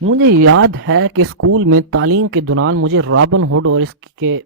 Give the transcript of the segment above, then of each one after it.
مجھے یاد ہے کہ اسکول میں تعلیم کے دوران مجھے رابن ہوڈ اور اس کے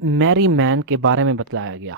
میری مین کے بارے میں بتلایا گیا۔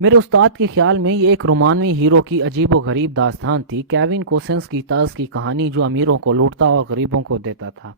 میرے استاد کے خیال میں یہ ایک رومانوی ہیرو کی عجیب و غریب داستان تھی، کیون کوسنس کی طرز کی کہانی جو امیروں کو لوٹتا اور غریبوں کو دیتا تھا۔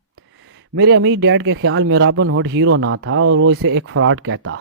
میرے امیر ڈیڈ کے خیال میں رابن ہوڈ ہیرو نہ تھا اور وہ اسے ایک فراڈ کہتا۔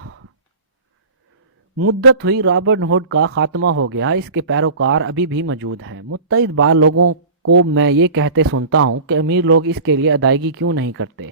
مدت ہوئی، رابن ہوڈ کا خاتمہ ہو گیا، اس کے پیروکار ابھی بھی موجود ہیں۔ متعدد بار لوگوں کو میں یہ کہتے سنتا ہوں کہ امیر لوگ اس کے لیے ادائیگی کیوں نہیں کرتے،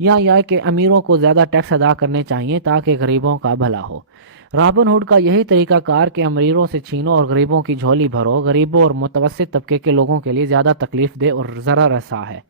یا یہ کہ امیروں کو زیادہ ٹیکس ادا کرنے چاہیے تاکہ غریبوں کا بھلا ہو۔ رابن ہوڈ کا یہی طریقہ کار کہ امیروں سے چھینو اور غریبوں کی جھولی بھرو، غریبوں اور متوسط طبقے کے لوگوں کے لیے زیادہ تکلیف دہ اور ضرر رسا ہے۔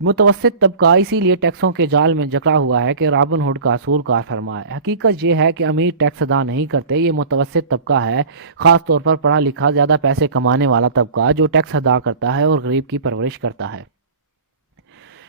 متوسط طبقہ اسی لیے ٹیکسوں کے جال میں جکڑا ہوا ہے کہ رابن ہوڈ کا اصول کار فرما ہے۔ حقیقت یہ ہے کہ امیر ٹیکس ادا نہیں کرتے، یہ متوسط طبقہ ہے، خاص طور پر پڑھا لکھا زیادہ پیسے کمانے والا طبقہ جو ٹیکس ادا کرتا ہے اور غریب کی پرورش کرتا ہے۔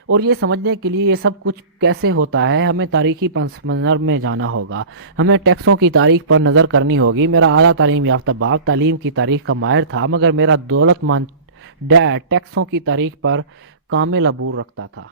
اور یہ سمجھنے کے لیے یہ سب کچھ کیسے ہوتا ہے، ہمیں تاریخی پس منظر میں جانا ہوگا، ہمیں ٹیکسوں کی تاریخ پر نظر کرنی ہوگی۔ میرا اعلیٰ تعلیم یافتہ باپ تعلیم کی تاریخ کا ماہر تھا، مگر میرا دولت مند ڈیڈ ٹیکسوں کی تاریخ پر کامل عبور رکھتا تھا۔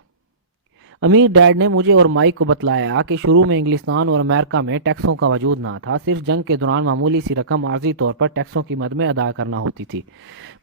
امیر ڈیڈ نے مجھے اور مائک کو بتلایا کہ شروع میں انگلستان اور امریکہ میں ٹیکسوں کا وجود نہ تھا، صرف جنگ کے دوران معمولی سی رقم عارضی طور پر ٹیکسوں کی مد میں ادا کرنا ہوتی تھی۔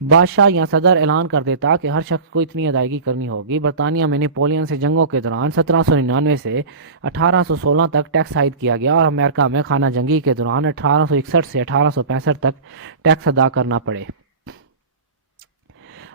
بادشاہ یا صدر اعلان کر دیتا کہ ہر شخص کو اتنی ادائیگی کرنی ہوگی۔ برطانیہ میں نپولین سے جنگوں کے دوران 1799 سے 1816 تک ٹیکس عائد کیا گیا، اور امریکہ میں خانہ جنگی کے دوران 1861 سے 1865 تک ٹیکس ادا کرنا پڑے۔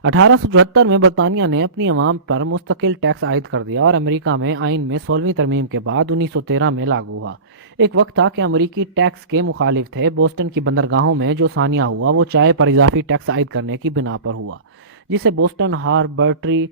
1874 میں برطانیہ نے اپنی عوام پر مستقل ٹیکس عائد کر دیا، اور امریکہ میں آئین میں 16ویں ترمیم کے بعد 1913 میں لاگو ہوا۔ ایک وقت تھا کہ امریکی ٹیکس کے مخالف تھے۔ بوسٹن کی بندرگاہوں میں جو ثانیہ ہوا وہ چائے پر اضافی ٹیکس عائد کرنے کی بنا پر ہوا، جسے بوسٹن ہاربرٹری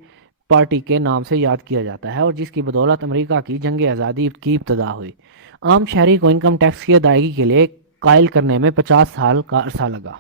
پارٹی کے نام سے یاد کیا جاتا ہے، اور جس کی بدولت امریکہ کی جنگ آزادی کی ابتدا ہوئی۔ عام شہری کو انکم ٹیکس کی ادائیگی کے لیے قائل کرنے میں 50 سال کا عرصہ لگا۔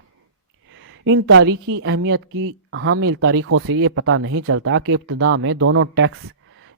ان تاریخی اہمیت کی حامل تاریخوں سے یہ پتہ نہیں چلتا کہ ابتدا میں دونوں ٹیکس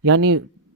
یعنی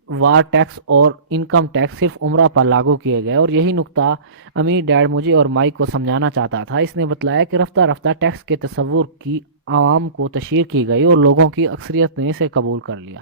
وار ٹیکس اور انکم ٹیکس صرف عمرہ پر لاگو کیے گئے، اور یہی نقطہ امیر ڈیڈ مجھے اور مائک کو سمجھانا چاہتا تھا۔ اس نے بتلایا کہ رفتہ رفتہ ٹیکس کے تصور کی عوام کو تشہیر کی گئی اور لوگوں کی اکثریت نے اسے قبول کر لیا۔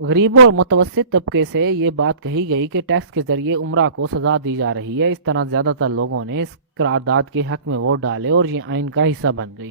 غریبوں اور متوسط طبقے سے یہ بات کہی گئی کہ ٹیکس کے ذریعے عمرہ کو سزا دی جا رہی ہے۔ اس طرح زیادہ تر لوگوں نے اس قرارداد کے حق میں ووٹ ڈالے اور یہ آئین کا حصہ بن گئی۔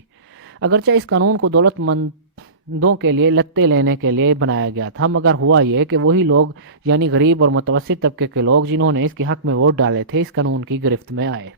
اگرچہ اس قانون کو دولت مندوں کے لیے لتے لینے کے لیے بنایا گیا تھا، مگر ہوا یہ کہ وہی لوگ یعنی غریب اور متوسط طبقے کے لوگ جنہوں نے اس کے حق میں ووٹ ڈالے تھے، اس قانون کی گرفت میں آئے۔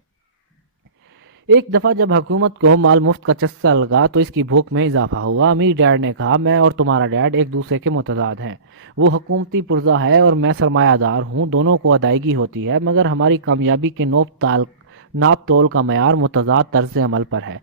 ایک دفعہ جب حکومت کو مال مفت کا چسکا لگا تو اس کی بھوک میں اضافہ ہوا۔ امیر ڈیڈ نے کہا، میں اور تمہارا ڈیڈ ایک دوسرے کے متضاد ہیں۔ وہ حکومتی پرزہ ہے اور میں سرمایہ دار ہوں، دونوں کو ادائیگی ہوتی ہے، مگر ہماری کامیابی کے ناپ تول کا معیار متضاد طرز عمل پر ہے۔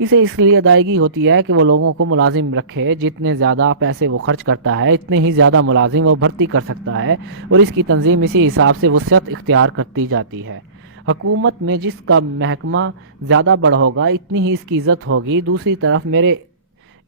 اسے اس لیے ادائیگی ہوتی ہے کہ وہ لوگوں کو ملازم رکھے، جتنے زیادہ پیسے وہ خرچ کرتا ہے اتنے ہی زیادہ ملازم وہ بھرتی کر سکتا ہے، اور اس کی تنظیم اسی حساب سے وسعت اختیار کرتی جاتی ہے۔ حکومت میں جس کا محکمہ زیادہ بڑا ہوگا اتنی ہی اس کی عزت ہوگی۔ دوسری طرف میرے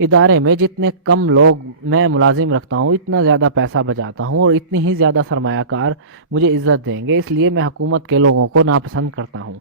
ادارے میں جتنے کم لوگ میں ملازم رکھتا ہوں اتنا زیادہ پیسہ بچاتا ہوں، اور اتنی ہی زیادہ سرمایہ کار مجھے عزت دیں گے، اس لیے میں حکومت کے لوگوں کو ناپسند کرتا ہوں۔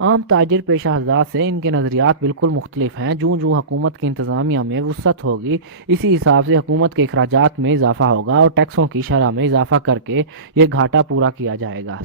عام تاجر پیشہ حضرات سے ان کے نظریات بالکل مختلف ہیں۔ جوں جوں حکومت کی انتظامیہ میں وسعت ہوگی، اسی حساب سے حکومت کے اخراجات میں اضافہ ہوگا، اور ٹیکسوں کی شرح میں اضافہ کر کے یہ گھاٹا پورا کیا جائے گا۔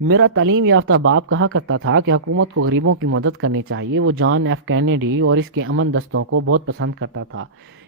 میرا تعلیم یافتہ باپ کہا کرتا تھا کہ حکومت کو غریبوں کی مدد کرنی چاہیے۔ وہ جان ایف کینیڈی اور اس کے امن دستوں کو بہت پسند کرتا تھا۔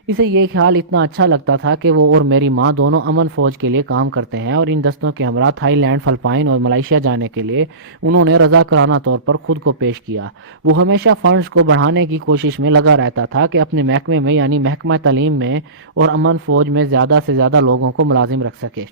اسے یہ خیال اتنا اچھا لگتا تھا کہ وہ اور میری ماں دونوں امن فوج کے لیے کام کرتے ہیں، اور ان دستوں کے ہمراہ تھائی لینڈ، فلپائن اور ملائیشیا جانے کے لیے انہوں نے رضاکارانہ طور پر خود کو پیش کیا۔ وہ ہمیشہ فنڈز کو بڑھانے کی کوشش میں لگا رہتا تھا کہ اپنے محکمے میں یعنی محکمہ تعلیم میں اور امن فوج میں زیادہ سے زیادہ لوگوں کو ملازم رکھ سکے۔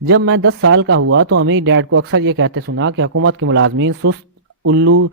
جب میں 10 سال کا ہوا تو امیر ڈیڈ کو اکثر یہ کہتے سنا کہ حکومت کے ملازمین سست الو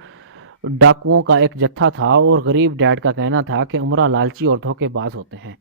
ڈاکوؤں کا ایک جتھا تھا، اور غریب ڈیڈ کا کہنا تھا کہ عمرہ لالچی اور دھوکے باز ہوتے ہیں،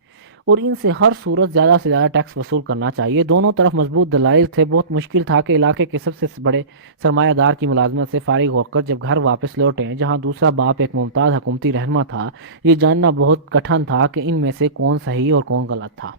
اور ان سے ہر صورت زیادہ سے زیادہ ٹیکس وصول کرنا چاہیے۔ دونوں طرف مضبوط دلائل تھے۔ بہت مشکل تھا کہ علاقے کے سب سے بڑے سرمایہ دار کی ملازمت سے فارغ ہو کر جب گھر واپس لوٹیں، جہاں دوسرا باپ ایک ممتاز حکومتی رہنما تھا، یہ جاننا بہت کٹھن تھا کہ ان میں سے کون صحیح اور کون غلط تھا۔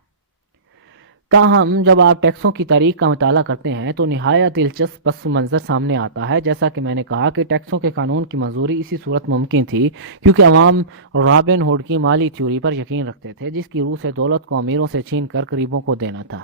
تاہم جب آپ ٹیکسوں کی تاریخ کا مطالعہ کرتے ہیں تو نہایت دلچسپ پس منظر سامنے آتا ہے۔ جیسا کہ میں نے کہا کہ ٹیکسوں کے قانون کی منظوری اسی صورت ممکن تھی کیونکہ عوام رابن ہوڈ کی مالی تھیوری پر یقین رکھتے تھے، جس کی روح سے دولت کو امیروں سے چھین کر غریبوں کو دینا تھا۔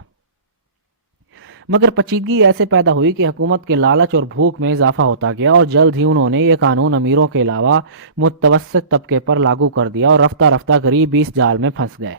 مگر پیچیدگی ایسے پیدا ہوئی کہ حکومت کے لالچ اور بھوک میں اضافہ ہوتا گیا، اور جلد ہی انہوں نے یہ قانون امیروں کے علاوہ متوسط طبقے پر لاگو کر دیا، اور رفتہ رفتہ غریب بھی اس جال میں پھنس گئے۔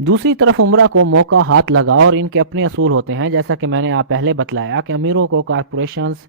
دوسری طرف عمرہ کو موقع ہاتھ لگا، اور ان کے اپنے اصول ہوتے ہیں، جیسا کہ میں نے آپ پہلے بتلایا کہ امیروں کو کارپوریشنز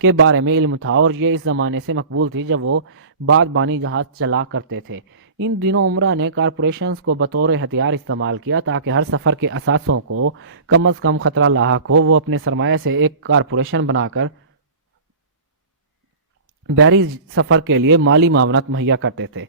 کے بارے میں علم تھا، اور یہ اس زمانے سے مقبول تھی جب وہ بادبانی جہاز چلا کرتے تھے۔ ان دنوں عمرہ نے کارپوریشنز کو بطور ہتھیار استعمال کیا تاکہ ہر سفر کے اثاثوں کو کم از کم خطرہ لاحق ہو۔ وہ اپنے سرمایہ سے ایک کارپوریشن بنا کر بحری سفر کے لیے مالی معاونت مہیا کرتے تھے۔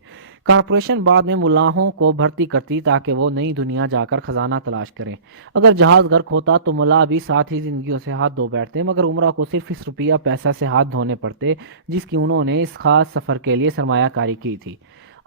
کارپوریشن بعد میں ملاحوں کو بھرتی کرتی تاکہ وہ نئی دنیا جا کر خزانہ تلاش کریں۔ اگر جہاز غرق ہوتا تو ملا بھی ساتھ ہی زندگیوں سے ہاتھ دھو بیٹھتے، مگر عمرہ کو صرف اس روپیہ پیسہ سے ہاتھ دھونے پڑتے جس کی انہوں نے اس خاص سفر کے لیے سرمایہ کاری کی تھی۔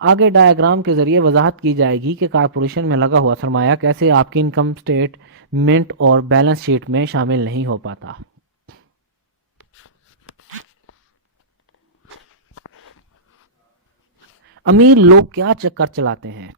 آگے ڈائیگرام کے ذریعے وضاحت کی جائے گی کہ کارپوریشن میں لگا ہوا سرمایہ کیسے آپ کی انکم سٹیٹمنٹ اور بیلنس شیٹ میں شامل نہیں ہو پاتا۔ امیر لوگ کیا چکر چلاتے ہیں؟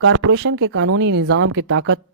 کارپوریشن کے قانونی نظام کی طاقت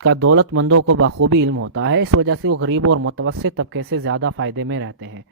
کا دولت مندوں کو بخوبی علم ہوتا ہے، اس وجہ سے وہ غریبوں اور متوسط طبقے سے زیادہ فائدے میں رہتے ہیں۔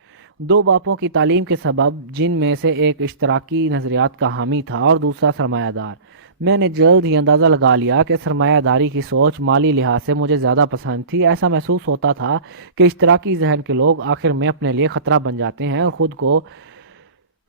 دو باپوں کی تعلیم کے سبب، جن میں سے ایک اشتراکی نظریات کا حامی تھا اور دوسرا سرمایہ دار، میں نے جلد ہی اندازہ لگا لیا کہ سرمایہ داری کی سوچ مالی لحاظ سے مجھے زیادہ پسند تھی۔ ایسا محسوس ہوتا تھا کہ اشتراکی ذہن کے لوگ آخر میں اپنے لیے خطرہ بن جاتے ہیں اور خود کو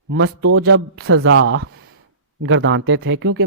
مستوجب سزا گردانتے تھے، کیونکہ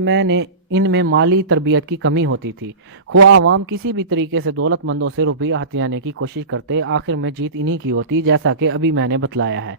ان میں مالی تربیت کی کمی ہوتی تھی۔ خواہ عوام کسی بھی طریقے سے دولت مندوں سے روپیہ ہتھیانے کی کوشش کرتے، آخر میں جیت انہی کی ہوتی، جیسا کہ ابھی میں نے بتلایا ہے۔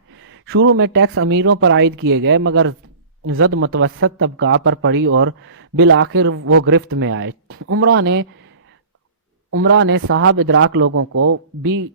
شروع میں ٹیکس امیروں پر عائد کیے گئے، مگر زد متوسط طبقہ پر پڑی اور بالآخر وہ گرفت میں آئے۔ عمرہ نے صاحب ادراک لوگوں کو بھی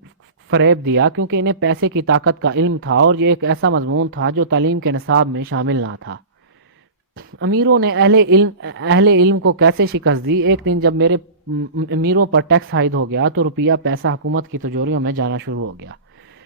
فریب دیا، کیونکہ انہیں پیسے کی طاقت کا علم تھا، اور یہ ایک ایسا مضمون تھا جو تعلیم کے نصاب میں شامل نہ تھا۔ امیروں نے اہل علم کو کیسے شکست دی؟ ایک دن جب میرے امیروں پر ٹیکس عائد ہو گیا تو روپیہ پیسہ حکومت کی تجوریوں میں جانا شروع ہو گیا۔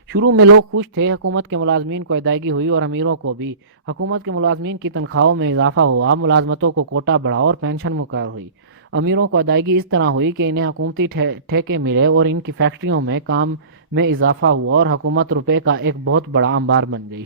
شروع میں لوگ خوش تھے، حکومت کے ملازمین کو ادائیگی ہوئی اور امیروں کو بھی۔ حکومت کے ملازمین کی تنخواہوں میں اضافہ ہوا، ملازمتوں کو کوٹا بڑھا اور پینشن مقرر ہوئی۔ امیروں کو ادائیگی اس طرح ہوئی کہ انہیں حکومتی ٹھیکے ملے اور ان کی فیکٹریوں میں کام میں اضافہ ہوا، اور حکومت روپے کا ایک بہت بڑا انبار بن گئی۔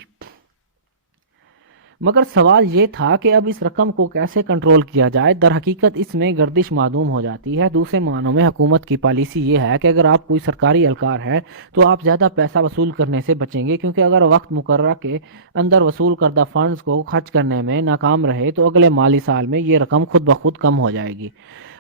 مگر سوال یہ تھا کہ اب اس رقم کو کیسے کنٹرول کیا جائے؟ در حقیقت اس میں گردش معدوم ہو جاتی ہے۔ دوسرے معنوں میں حکومت کی پالیسی یہ ہے کہ اگر آپ کوئی سرکاری اہلکار ہے تو آپ زیادہ پیسہ وصول کرنے سے بچیں گے، کیونکہ اگر وقت مقررہ کے اندر وصول کردہ فنڈز کو خرچ کرنے میں ناکام رہے تو اگلے مالی سال میں یہ رقم خود بخود کم ہو جائے گی۔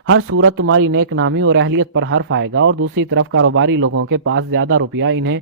ہر صورت تمہاری نیک نامی اور اہلیت پر حرف آئے گا، اور دوسری طرف کاروباری لوگوں کے پاس زیادہ روپیہ انہیں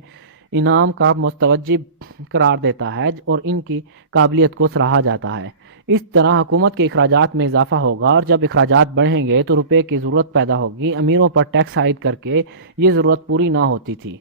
انعام کا مستوجب قرار دیتا ہے اور ان کی قابلیت کو سراہا جاتا ہے۔ اس طرح حکومت کے اخراجات میں اضافہ ہوگا، اور جب اخراجات بڑھیں گے تو روپے کی ضرورت پیدا ہوگی۔ امیروں پر ٹیکس عائد کر کے یہ ضرورت پوری نہ ہوتی تھی،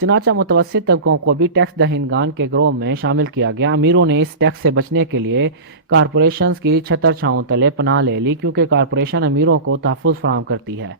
چنانچہ متوسط طبقوں کو بھی ٹیکس دہندگان کے گروہ میں شامل کیا گیا۔ امیروں نے اس ٹیکس سے بچنے کے لیے کارپوریشنز کی چھتر چھاؤں تلے پناہ لے لی، کیونکہ کارپوریشن امیروں کو تحفظ فراہم کرتی ہے۔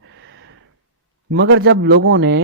مگر جب لوگوں نے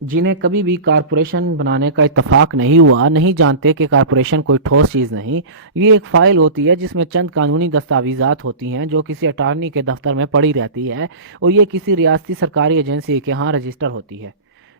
جنہیں کبھی بھی کارپوریشن بنانے کا اتفاق نہیں ہوا نہیں جانتے کہ کارپوریشن کوئی ٹھوس چیز نہیں، یہ ایک فائل ہوتی ہے جس میں چند قانونی دستاویزات ہوتی ہیں جو کسی اٹارنی کے دفتر میں پڑی رہتی ہے، اور یہ کسی ریاستی سرکاری ایجنسی کے ہاں رجسٹر ہوتی ہے۔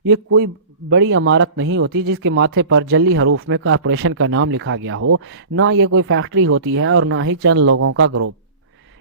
یہ کوئی بڑی عمارت نہیں ہوتی جس کے ماتھے پر جعلی حروف میں کارپوریشن کا نام لکھا گیا ہو، نہ یہ کوئی فیکٹری ہوتی ہے اور نہ ہی چند لوگوں کا گروپ۔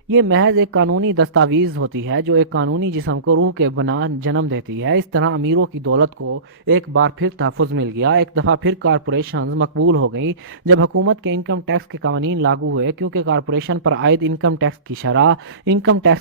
یہ محض ایک قانونی دستاویز ہوتی ہے جو ایک قانونی جسم کو روح کے بنا جنم دیتی ہے۔ اس طرح امیروں کی دولت کو ایک بار پھر تحفظ مل گیا، ایک دفعہ پھر کارپوریشنز مقبول ہو گئی جب حکومت کے انکم ٹیکس کے قوانین لاگو ہوئے، کیونکہ کارپوریشن پر عائد انکم ٹیکس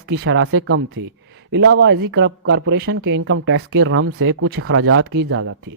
کی شرح سے کم تھی۔ علاوہ ازیں کارپوریشن کے انکم ٹیکس کے رم سے کچھ اخراجات کی اجازت تھی۔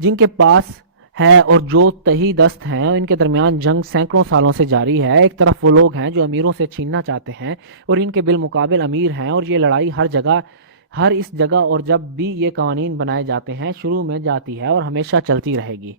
جن کے پاس ہے اور جو تہی دست ہیں، ان کے درمیان جنگ سینکڑوں سالوں سے جاری ہے۔ ایک طرف وہ لوگ ہیں جو امیروں سے چھیننا چاہتے ہیں اور ان کے بالمقابل امیر ہیں، اور یہ لڑائی ہر اس جگہ اور جب بھی یہ قوانین بنائے جاتے ہیں شروع میں جاتی ہے اور ہمیشہ چلتی رہے گی۔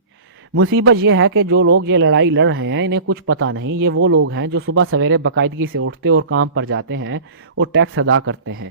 مصیبت یہ ہے کہ جو لوگ یہ لڑائی لڑ رہے ہیں انہیں کچھ پتہ نہیں، یہ وہ لوگ ہیں جو صبح سویرے باقاعدگی سے اٹھتے اور کام پر جاتے ہیں اور ٹیکس ادا کرتے ہیں۔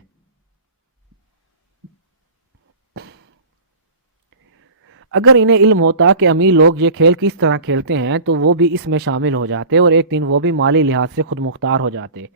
اگر انہیں علم ہوتا کہ امیر لوگ یہ کھیل کس طرح کھیلتے ہیں تو وہ بھی اس میں شامل ہو جاتے اور ایک دن وہ بھی مالی لحاظ سے خود مختار ہو جاتے۔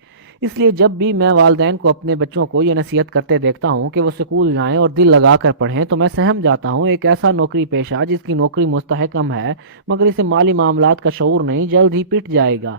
اس لیے جب بھی میں والدین کو اپنے بچوں کو یہ نصیحت کرتے دیکھتا ہوں کہ وہ اسکول جائیں اور دل لگا کر پڑھیں تو میں سہم جاتا ہوں۔ ایک ایسا نوکری پیشہ جس کی نوکری مستحکم ہے مگر اسے مالی معاملات کا شعور نہیں، جلد ہی پٹ جائے گا۔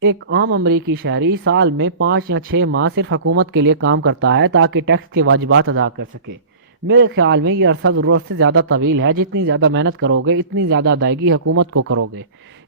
ایک عام امریکی شہری سال میں 5 یا 6 ماہ صرف حکومت کے لیے کام کرتا ہے تاکہ ٹیکس کے واجبات ادا کر سکے۔ میرے خیال میں یہ عرصہ ضرورت سے زیادہ طویل ہے، جتنی زیادہ محنت کرو گے اتنی زیادہ ادائیگی حکومت کو کرو گے۔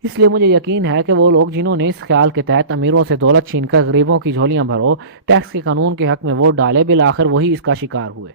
اس لیے مجھے یقین ہے کہ وہ لوگ جنہوں نے اس خیال کے تحت امیروں سے دولت چھین کر غریبوں کی جھولیاں بھرو، ٹیکس کے قانون کے حق میں ووٹ ڈالے، بالآخر وہی اس کا شکار ہوئے۔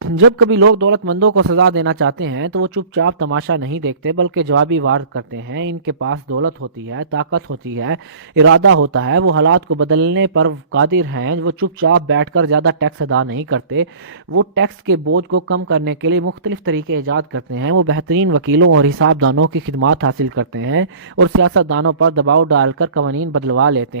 جب کبھی لوگ دولت مندوں کو سزا دینا چاہتے ہیں تو وہ چپ چاپ تماشا نہیں دیکھتے بلکہ جوابی وار کرتے ہیں۔ ان کے پاس دولت ہوتی ہے، طاقت ہوتی ہے، ارادہ ہوتا ہے، وہ حالات کو بدلنے پر قادر ہیں۔ وہ چپ چاپ بیٹھ کر زیادہ ٹیکس ادا نہیں کرتے، وہ ٹیکس کے بوجھ کو کم کرنے کے لیے مختلف طریقے ایجاد کرتے ہیں۔ وہ بہترین وکیلوں اور حساب دانوں کی خدمات حاصل کرتے ہیں اور سیاست دانوں پر دباؤ ڈال کر قوانین بدلوا لیتے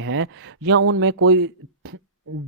ہیں یا ان میں کوئی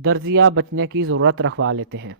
درجہ بچنے کی ضرورت رکھوا لیتے ہیں۔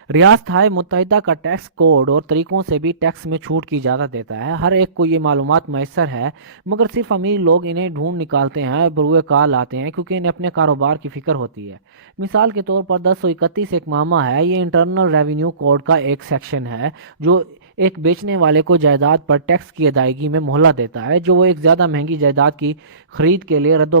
ریاستہائے متحدہ کا ٹیکس کوڈ اور طریقوں سے بھی ٹیکس میں چھوٹ کی اجازت دیتا ہے۔ ہر ایک کو یہ معلومات میسر ہے مگر صرف امیر لوگ انہیں ڈھونڈ نکالتے ہیں اور بروئے کار لاتے ہیں کیونکہ انہیں اپنے کاروبار کی فکر ہوتی ہے۔ مثال کے طور پر 1031 ایک معاملہ ہے۔ یہ انٹرنل ریونیو کوڈ کا ایک سیکشن ہے جو ایک بیچنے والے کو جائیداد پر ٹیکس کی ادائیگی میں مہلت دیتا ہے جو وہ ایک زیادہ مہنگی جائیداد کی خرید کے لیے رد و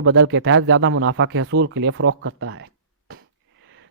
بدل کے تحت زیادہ منافع کے حصول کے لیے فروخت کرتا ہے۔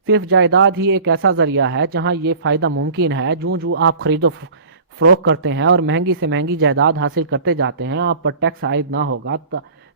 صرف جائیداد ہی ایک ایسا ذریعہ ہے جہاں یہ فائدہ ممکن ہے۔ جو آپ خرید و فروخت کرتے ہیں اور مہنگی سے مہنگی جائیداد حاصل کرتے جاتے ہیں، آپ پر ٹیکس عائد نہ ہوگا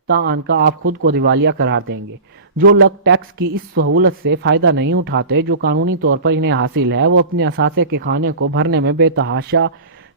تا ان کا آپ خود کو دیوالیہ قرار دیں گے۔ جو لوگ ٹیکس کی اس سہولت سے فائدہ نہیں اٹھاتے جو قانونی طور پر انہیں حاصل ہے، وہ اپنے اثاثے کے کھانے کو بھرنے میں بے تحاشا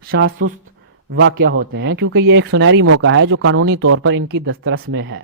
سست واقع ہوتے ہیں کیونکہ یہ ایک سنہری موقع ہے جو قانونی طور پر ان کی دسترس میں ہے۔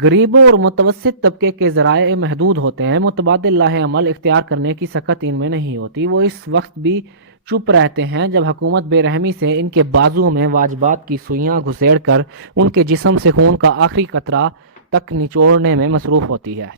غریبوں اور متوسط طبقے کے ذرائع محدود ہوتے ہیں، متبادل لاہ عمل اختیار کرنے کی سخت ان میں نہیں ہوتی۔ وہ اس وقت بھی چپ رہتے ہیں جب حکومت بے رحمی سے ان کے بازو میں واجبات کی سوئیاں گھسیڑ کر ان کے جسم سے خون کا آخری قطرہ تک نچوڑنے میں مصروف ہوتی ہے۔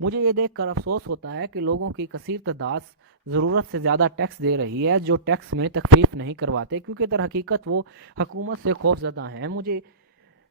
مجھے یہ دیکھ کر افسوس ہوتا ہے کہ لوگوں کی کثیر تعداد ضرورت سے زیادہ ٹیکس دے رہی ہے جو ٹیکس میں تخفیف نہیں کرواتے کیونکہ در حقیقت وہ حکومت سے خوف زدہ ہیں۔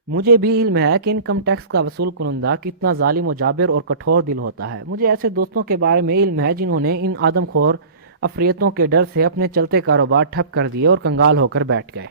مجھے بھی علم ہے کہ انکم ٹیکس کا وصول کنندہ کتنا ظالم و جابر اور کٹھور دل ہوتا ہے۔ مجھے ایسے دوستوں کے بارے میں علم ہے جنہوں نے ان آدم خور افریتوں کے ڈر سے اپنے چلتے کاروبار ٹھپ کر دیے اور کنگال ہو کر بیٹھ گئے۔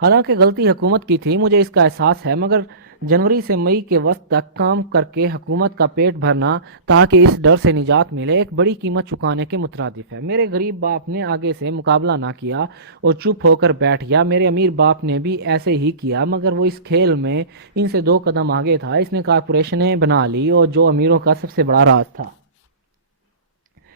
حالانکہ غلطی حکومت کی تھی، مجھے اس کا احساس ہے، مگر جنوری سے مئی کے وسط تک کام کر کے حکومت کا پیٹ بھرنا تاکہ اس ڈر سے نجات ملے ایک بڑی قیمت چکانے کے مترادف ہے۔ میرے غریب باپ نے آگے سے مقابلہ نہ کیا اور چپ ہو کر بیٹھ گیا۔ میرے امیر باپ نے بھی ایسے ہی کیا مگر وہ اس کھیل میں ان سے 2 قدم آگے تھا۔ اس نے کارپوریشنیں بنا لی اور جو امیروں کا سب سے بڑا راز تھا۔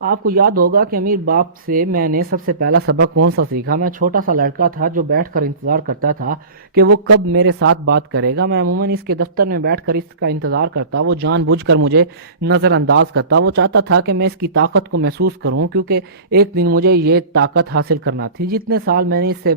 آپ کو یاد ہوگا کہ امیر باپ سے میں نے سب سے پہلا سبق کون سا سیکھا؟ میں چھوٹا سا لڑکا تھا جو بیٹھ کر انتظار کرتا تھا کہ وہ کب میرے ساتھ بات کرے گا۔ میں عموماً اس کے دفتر میں بیٹھ کر اس کا انتظار کرتا۔ وہ جان بوجھ کر مجھے نظر انداز کرتا۔ وہ چاہتا تھا کہ میں اس کی طاقت کو محسوس کروں کیونکہ ایک دن مجھے یہ طاقت حاصل کرنا تھی۔ جتنے سال میں نے اس سے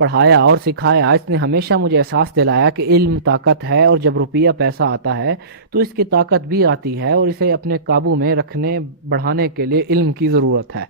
پڑھایا اور سکھایا، اس نے ہمیشہ مجھے احساس دلایا کہ علم طاقت ہے اور جب روپیہ پیسہ آتا ہے تو اس کی طاقت بھی آتی ہے اور اسے اپنے قابو میں رکھنے بڑھانے کے لیے علم کی ضرورت ہے۔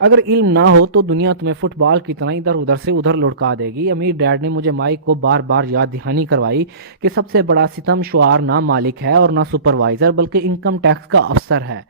اگر علم نہ ہو تو دنیا تمہیں فٹ بال کی طرح ادھر ادھر سے ادھر لڑکا دے گی۔ امیر ڈیڈ نے مجھے مائک کو بار بار یاد دہانی کروائی کہ سب سے بڑا ستم شعار نہ مالک ہے اور نہ سپروائزر بلکہ انکم ٹیکس کا افسر ہے۔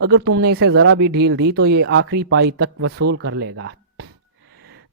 اگر تم نے اسے ذرا بھی ڈھیل دی تو یہ آخری پائی تک وصول کر لے گا۔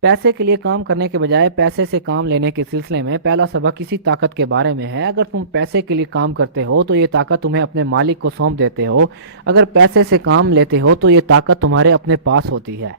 پیسے کے لیے کام کرنے کے بجائے پیسے سے کام لینے کے سلسلے میں پہلا سبق اسی طاقت کے بارے میں ہے۔ اگر تم پیسے کے لیے کام کرتے ہو تو یہ طاقت تمہیں اپنے مالک کو سونپ دیتے ہو، اگر پیسے سے کام لیتے ہو تو یہ طاقت تمہارے اپنے پاس ہوتی ہے۔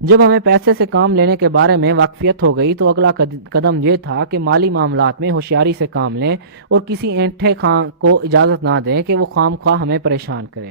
جب ہمیں پیسے سے کام لینے کے بارے میں واقفیت ہو گئی تو اگلا قدم یہ تھا کہ مالی معاملات میں ہوشیاری سے کام لیں اور کسی اینٹھے خاں کو اجازت نہ دیں کہ وہ خام خواہ ہمیں پریشان کرے۔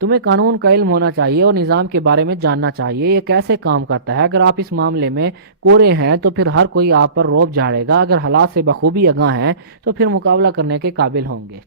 تمہیں قانون کا علم ہونا چاہیے اور نظام کے بارے میں جاننا چاہیے یہ کیسے کام کرتا ہے۔ اگر آپ اس معاملے میں کورے ہیں تو پھر ہر کوئی آپ پر روب جھاڑے گا، اگر حالات سے بخوبی آگاہ ہیں تو پھر مقابلہ کرنے کے قابل ہوں گے۔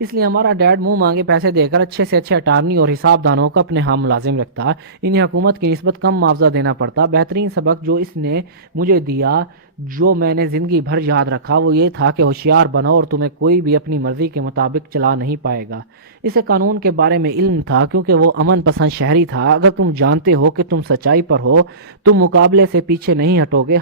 اس لیے ہمارا ڈیڈ منہ مانگے پیسے دے کر اچھے سے اچھے اٹارنی اور حساب دانوں کو اپنے ہاں ملازم رکھتا، انہیں حکومت کی نسبت کم معاوضہ دینا پڑتا۔ بہترین سبق جو اس نے مجھے دیا، جو میں نے زندگی بھر یاد رکھا، وہ یہ تھا کہ ہوشیار بنو اور تمہیں کوئی بھی اپنی مرضی کے مطابق چلا نہیں پائے گا۔ اسے قانون کے بارے میں علم تھا کیونکہ وہ امن پسند شہری تھا۔ اگر تم جانتے ہو کہ تم سچائی پر ہو، تم مقابلے سے پیچھے نہیں ہٹو گے،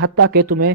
حتیٰ کہ تمہیں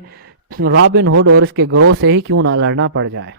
رابن ہوڈ اور اس کے گروہ سے ہی کیوں نہ لڑنا پڑ جائے۔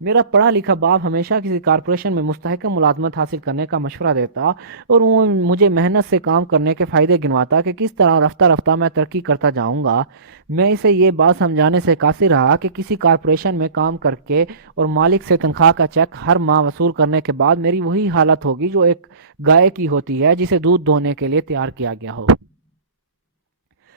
میرا پڑھا لکھا باپ ہمیشہ کسی کارپوریشن میں مستحکم ملازمت حاصل کرنے کا مشورہ دیتا اور وہ مجھے محنت سے کام کرنے کے فائدے گنواتا کہ کس طرح رفتہ رفتہ میں ترقی کرتا جاؤں گا۔ میں اسے یہ بات سمجھانے سے قاصر رہا کہ کسی کارپوریشن میں کام کر کے اور مالک سے تنخواہ کا چیک ہر ماہ وصول کرنے کے بعد میری وہی حالت ہوگی جو ایک گائے کی ہوتی ہے جسے دودھ دوہنے کے لیے تیار کیا گیا ہو۔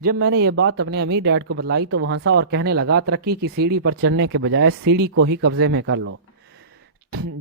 جب میں نے یہ بات اپنے امیر ڈیڈ کو بتلائی تو وہ ہنسا اور کہنے لگا، ترقی کی سیڑھی پر چڑھنے کے بجائے سیڑھی کو ہی قبضے میں کر لو۔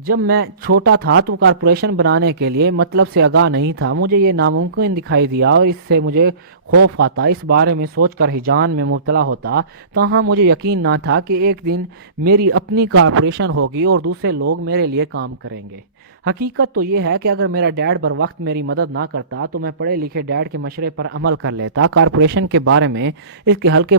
جب میں چھوٹا تھا تو کارپوریشن بنانے کے لیے مطلب سے آگاہ نہیں تھا، مجھے یہ ناممکن دکھائی دیا اور اس سے مجھے خوف آتا، اس بارے میں سوچ کر ہیجان میں مبتلا ہوتا۔ تاہم مجھے یقین نہ تھا کہ ایک دن میری اپنی کارپوریشن ہوگی اور دوسرے لوگ میرے لیے کام کریں گے۔ حقیقت تو یہ ہے کہ اگر میرا ڈیڈ بر وقت میری مدد نہ کرتا تو میں پڑھے لکھے ڈیڈ کے مشورے پر عمل کر لیتا۔ کارپوریشن کے بارے میں اس کے ہلکے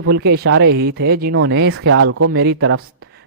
پھلکے اشارے ہی تھے جنہوں نے اس خیال کو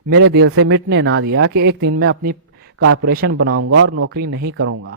میرے دل سے مٹنے نہ دیا کہ ایک دن میں اپنی کارپوریشن بناؤں گا اور نوکری نہیں کروں گا۔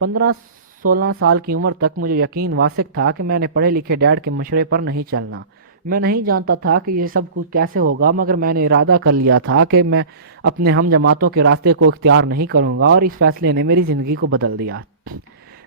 15-16 سال کی عمر تک مجھے یقین واثق تھا کہ میں نے پڑھے لکھے ڈیڈ کے مشورے پر نہیں چلنا۔ میں نہیں جانتا تھا کہ یہ سب کچھ کیسے ہوگا، مگر میں نے ارادہ کر لیا تھا کہ میں اپنے ہم جماعتوں کے راستے کو اختیار نہیں کروں گا، اور اس فیصلے نے میری زندگی کو بدل دیا۔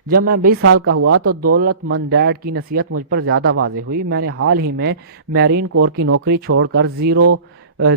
جب میں 20 سال کا ہوا تو دولت مند ڈیڈ کی نصیحت مجھ پر زیادہ واضح ہوئی۔ میں نے حال ہی میں میرین کور کی نوکری چھوڑ کر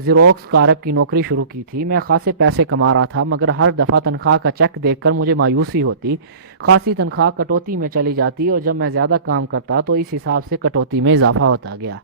زیروکس کارپ کی نوکری شروع کی تھی۔ میں خاصے پیسے کما رہا تھا، مگر ہر دفعہ تنخواہ کا چیک دیکھ کر مجھے مایوسی ہوتی۔ خاصی تنخواہ کٹوتی میں چلی جاتی اور جب میں زیادہ کام کرتا تو اس حساب سے کٹوتی میں اضافہ ہوتا گیا۔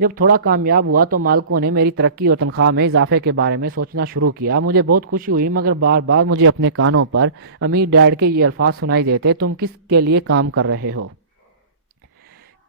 جب تھوڑا کامیاب ہوا تو مالکوں نے میری ترقی اور تنخواہ میں اضافے کے بارے میں سوچنا شروع کیا۔ مجھے بہت خوشی ہوئی، مگر بار بار مجھے اپنے کانوں پر امیر ڈیڈ کے یہ الفاظ سنائی دیتے، تم کس کے لیے کام کر رہے ہو،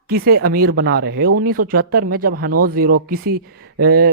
کسے امیر بنا رہے ہو۔ 1974 میں جب ہنوز زیرو کسی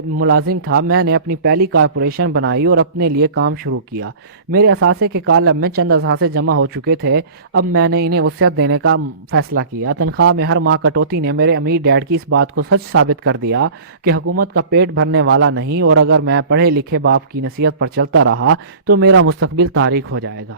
ملازم تھا، میں نے اپنی پہلی کارپوریشن بنائی اور اپنے لیے کام شروع کیا۔ میرے اثاثے کے کالم میں چند اثاثے جمع ہو چکے تھے، اب میں نے انہیں وصیت دینے کا فیصلہ کیا۔ تنخواہ میں ہر ماہ کٹوتی نے میرے امیر ڈیڈ کی اس بات کو سچ ثابت کر دیا کہ حکومت کا پیٹ بھرنے والا نہیں، اور اگر میں پڑھے لکھے باپ کی نصیحت پر چلتا رہا تو میرا مستقبل تاریک ہو جائے گا۔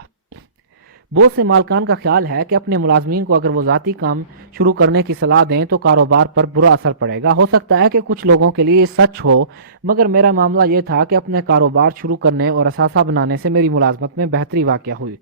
بہت سے مالکان کا خیال ہے کہ اپنے ملازمین کو اگر وہ ذاتی کام شروع کرنے کی صلاح دیں تو کاروبار پر برا اثر پڑے گا۔ ہو سکتا ہے کہ کچھ لوگوں کے لیے یہ سچ ہو، مگر میرا معاملہ یہ تھا کہ اپنے کاروبار شروع کرنے اور اثاثہ بنانے سے میری ملازمت میں بہتری واقع ہوئی۔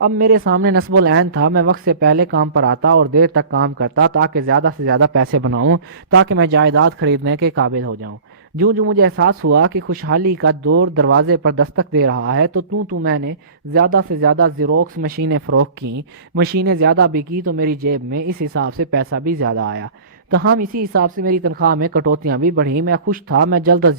اب میرے سامنے نصب العین تھا، میں وقت سے پہلے کام پر آتا اور دیر تک کام کرتا تاکہ زیادہ سے زیادہ پیسے بناؤں، تاکہ میں جائیداد خریدنے کے قابل ہو جاؤں۔ جو مجھے احساس ہوا کہ خوشحالی کا دور دروازے پر دستک دے رہا ہے تو میں نے زیادہ سے زیادہ زیروکس مشینیں فروخت کیں۔ مشینیں زیادہ بکی تو میری جیب میں اس حساب سے پیسہ بھی زیادہ آیا، تاہم اسی حساب سے میری تنخواہ میں کٹوتیاں بھی بڑھیں۔ میں خوش تھا، میں جلد از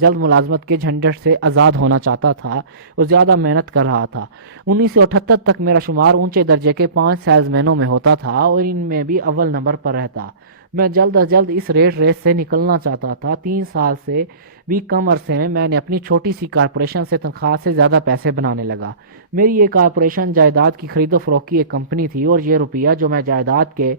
جلد ملازمت کے جھنجٹ سے آزاد ہونا چاہتا تھا اور زیادہ محنت کر رہا تھا۔ 1978 تک میرا شمار اونچے درجے کے 5 سیلز مینوں میں ہوتا تھا اور ان میں بھی اول نمبر پر رہتا۔ میں جلد از جلد اس ریس سے نکلنا چاہتا تھا۔ 3 سال سے بھی کم عرصے میں نے اپنی چھوٹی سی کارپوریشن سے تنخواہ سے زیادہ پیسے بنانے لگا۔ میری یہ کارپوریشن جائیداد کی خرید و فروخت کی ایک کمپنی تھی، اور یہ روپیہ جو میں جائیداد کے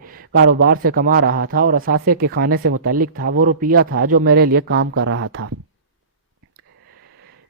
کاروبار سے کما رہا تھا اور اثاثے کے خانے سے متعلق تھا، وہ روپیہ تھا جو میرے لیے کام کر رہا تھا۔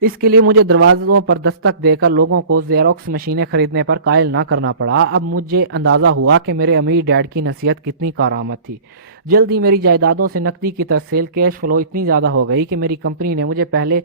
اس کے لیے مجھے دروازوں پر دستک دے کر لوگوں کو زیروکس مشینیں خریدنے پر قائل نہ کرنا پڑا۔ اب مجھے اندازہ ہوا کہ میرے امیر ڈیڈ کی نصیحت کتنی کارآمد تھی۔ جلد ہی میری جائیدادوں سے نقدی کی ترسیل کیش فلو اتنی زیادہ ہو گئی کہ میری کمپنی نے مجھے پہلے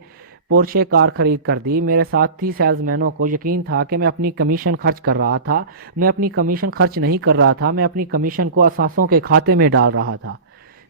پورشے کار خرید کر دی۔ میرے ساتھی سیلز مینوں کو یقین تھا کہ میں اپنی کمیشن خرچ کر رہا تھا۔ میں اپنی کمیشن خرچ نہیں کر رہا تھا، میں اپنی کمیشن کو اثاثوں کے کھاتے میں ڈال رہا تھا۔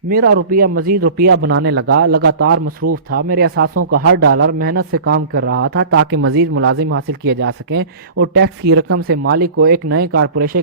میرا روپیہ مزید روپیہ بنانے لگا، لگاتار مصروف تھا۔ میرے اثاثوں کا ہر ڈالر محنت سے کام کر رہا تھا تاکہ مزید ملازم حاصل کیے جا سکیں اور ٹیکس کی رقم سے مالک کو ایک نئے کارپوریشن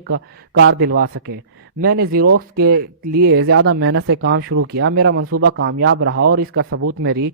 کار دلوا سکیں۔ میں نے زیروکس کے لیے زیادہ محنت سے کام شروع کیا۔ میرا منصوبہ کامیاب رہا اور اس کا ثبوت میری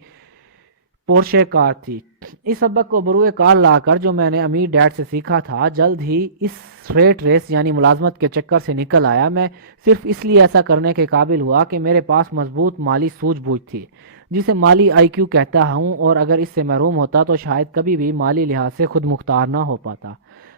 پورشے کار تھی۔ اس سبق کو بروئے کار لا کر جو میں نے امیر ڈیڈ سے سیکھا تھا، جلد ہی اس ریٹ ریس یعنی ملازمت کے چکر سے نکل آیا۔ میں صرف اس لیے ایسا کرنے کے قابل ہوا کہ میرے پاس مضبوط مالی سوجھ بوجھ تھی، جسے مالی آئی کیو کہتا ہوں، اور اگر اس سے محروم ہوتا تو شاید کبھی بھی مالی لحاظ سے خود مختار نہ ہو پاتا۔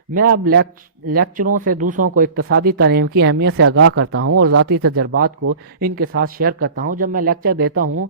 میں اب لیکچروں سے دوسروں کو اقتصادی تعلیم کی اہمیت سے آگاہ کرتا ہوں اور ذاتی تجربات کو ان کے ساتھ شیئر کرتا ہوں۔ جب میں لیکچر دیتا ہوں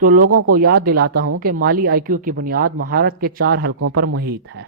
تو لوگوں کو یاد دلاتا ہوں کہ مالی آئی کیو کی بنیاد مہارت کے 4 حلقوں پر محیط ہے۔